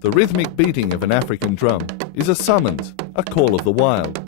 The rhythmic beating of an African drum is a summons, a call of the wild,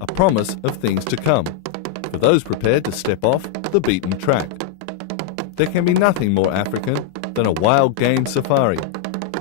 a promise of things to come, for those prepared to step off the beaten track. There can be nothing more African than a wild game safari,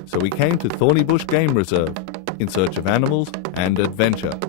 so we came to Thornybush Game Reserve in search of animals and adventure.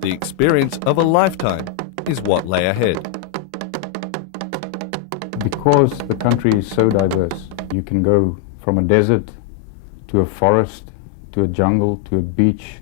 The experience of a lifetime is what lay ahead. Because the country is so diverse, you can go from a desert to a forest, to a jungle, to a beach,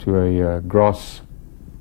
to a grass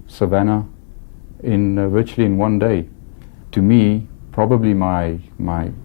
savanna virtually in one day. To me, probably my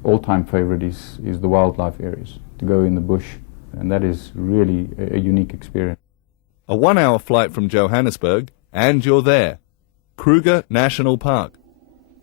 all-time favorite is the wildlife areas, to go in the bush, and that is really a unique experience. A 1-hour flight from Johannesburg and you're there. Kruger National Park.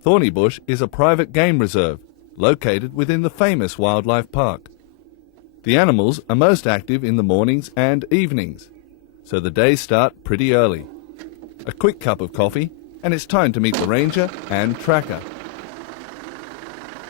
Thornybush is a private game reserve located within the famous wildlife park. The animals are most active in the mornings and evenings, so the days start pretty early. A quick cup of coffee and it's time to meet the ranger and tracker.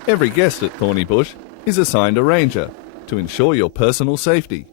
Every guest at Thornybush is assigned a ranger to ensure your personal safety.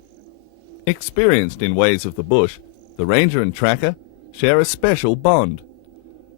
Experienced in ways of the bush, the ranger and tracker share a special bond.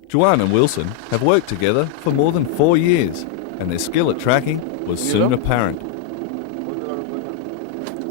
Joanne and Wilson have worked together for more than 4 years, and their skill at tracking was soon apparent.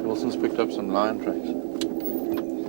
Wilson's picked up some lion tracks.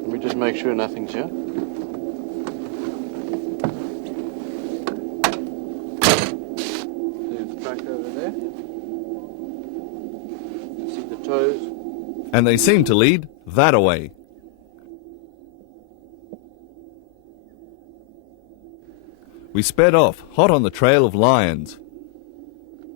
Let me just make sure nothing's here. There's the track over there. See the toes. And they seem to lead that away. We sped off, hot on the trail of lions.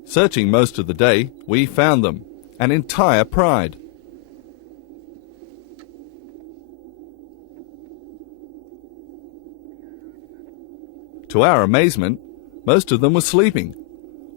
Searching most of the day, we found them, an entire pride. To our amazement, most of them were sleeping,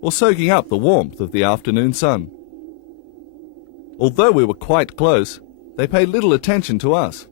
or soaking up the warmth of the afternoon sun. Although we were quite close, they paid little attention to us.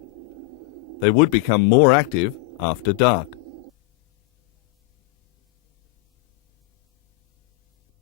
They would become more active after dark.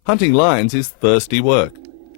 Hunting lions is thirsty work,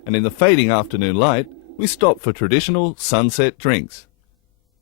and in the fading afternoon light, we stopped for traditional sunset drinks.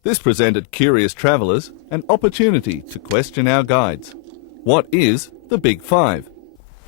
This presented curious travellers an opportunity to question our guides. What is the Big Five?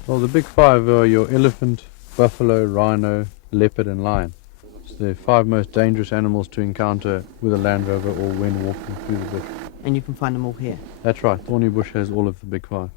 Well, the Big Five are your elephant, buffalo, rhino, leopard and lion. So they're 5 most dangerous animals to encounter with a Land Rover or when walking through the bush. And you can find them all here? That's right, Thornybush has all of the Big Five.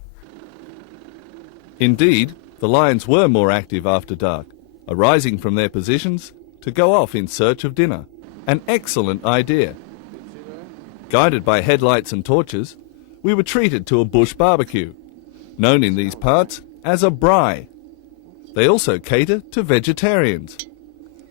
Indeed, the lions were more active after dark, arising from their positions to go off in search of dinner. An excellent idea. Guided by headlights and torches, we were treated to a bush barbecue, known in these parts as a braai. They also cater to vegetarians.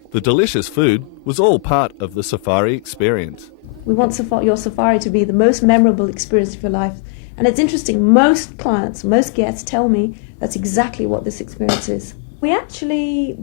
The delicious food was all part of the safari experience. We want your safari to be the most memorable experience of your life. And it's interesting, most clients, most guests tell me that's exactly what this experience is. We actually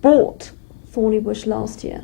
bought Thornybush last year.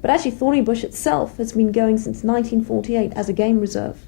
But actually Thornybush itself has been going since 1948 as a game reserve.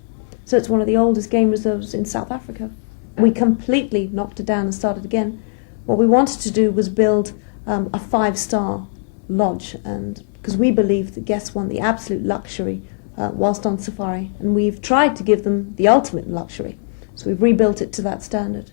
So it's one of the oldest game reserves in South Africa. We completely knocked it down and started again. What we wanted to do was build a 5-star lodge, and because we believe that guests want the absolute luxury whilst on safari, and we've tried to give them the ultimate luxury. So we've rebuilt it to that standard.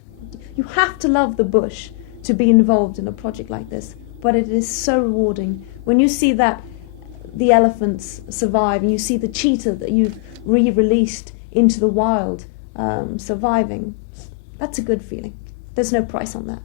You have to love the bush to be involved in a project like this, but it is so rewarding. When you see that the elephants survive, and you see the cheetah that you've re-released into the wild surviving, that's a good feeling. There's no price on that.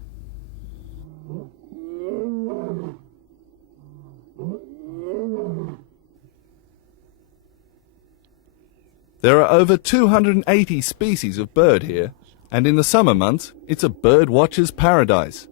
There are over 280 species of bird here, and in the summer months, it's a bird watcher's paradise.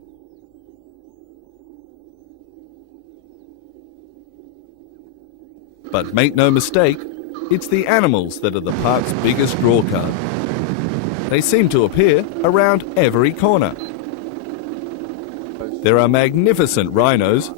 But make no mistake, it's the animals that are the park's biggest drawcard. They seem to appear around every corner. There are magnificent rhinos,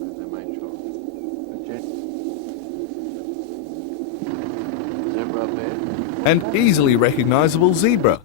and easily recognisable zebra.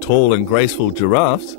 Tall and graceful giraffes,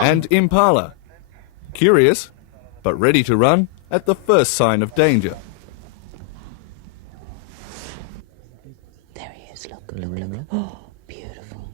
and impala, curious but ready to run at the first sign of danger. There he is, look, look, look, look. Oh, beautiful.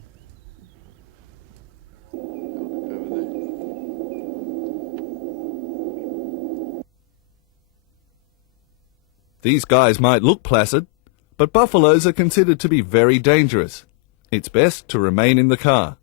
These guys might look placid, but buffaloes are considered to be very dangerous. It's best to remain in the car.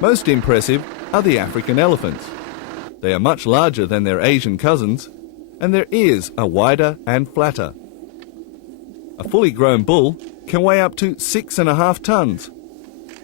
Most impressive are the African elephants. They are much larger than their Asian cousins, and their ears are wider and flatter. A fully grown bull can weigh up to 6.5 tons.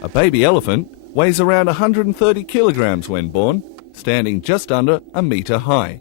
A baby elephant weighs around 130 kilograms when born, standing just under a metre high.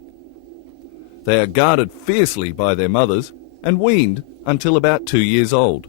They are guarded fiercely by their mothers and weaned until about 2 years old.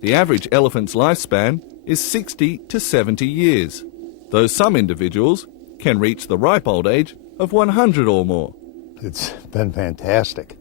The average elephant's lifespan is 60 to 70 years, though some individuals can reach the ripe old age of 100 or more. It's been fantastic.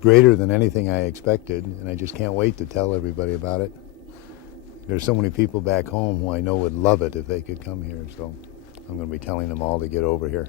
Greater than anything I expected, and I just can't wait to tell everybody about it. There's so many people back home who I know would love it if they could come here, so I'm going to be telling them all to get over here.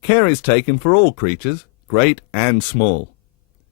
Care is taken for all creatures, great and small.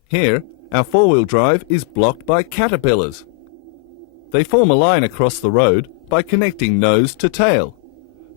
Here, our four-wheel drive is blocked by caterpillars. They form a line across the road by connecting nose to tail.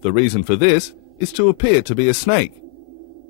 The reason for this is to appear to be a snake.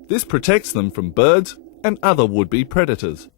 This protects them from birds and other would-be predators.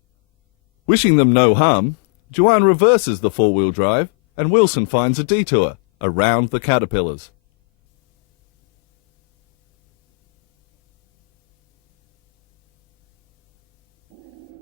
Wishing them no harm, Joanne reverses the four-wheel drive and Wilson finds a detour around the caterpillars.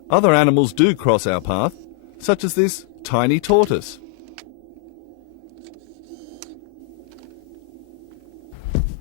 Other animals do cross our path, such as this tiny tortoise.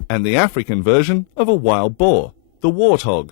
And the African version of a wild boar, the warthog.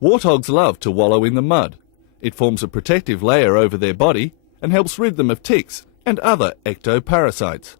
Warthogs love to wallow in the mud. It forms a protective layer over their body and helps rid them of ticks and other ectoparasites.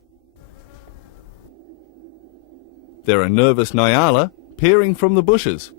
There are nervous nyala peering from the bushes.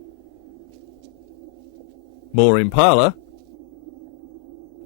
More impala.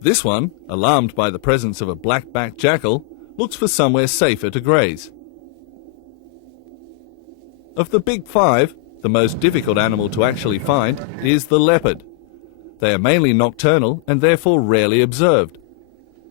This one, alarmed by the presence of a black-backed jackal, looks for somewhere safer to graze. Of the big five, the most difficult animal to actually find is the leopard. They are mainly nocturnal and therefore rarely observed.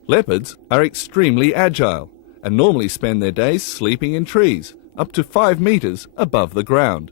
Leopards are extremely agile and normally spend their days sleeping in trees, up to 5 meters above the ground.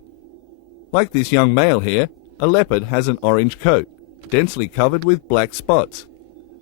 Like this young male here, a leopard has an orange coat, densely covered with black spots.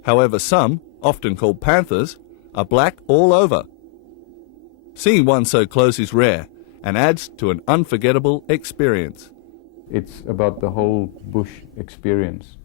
However, some, often called panthers, are black all over. Seeing one so close is rare and adds to an unforgettable experience. It's about the whole bush experience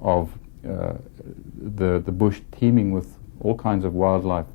of the bush teeming with all kinds of wildlife.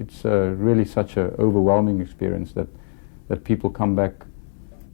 It's really such an overwhelming experience that people come back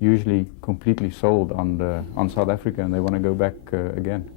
usually completely sold on South Africa and they want to go back again.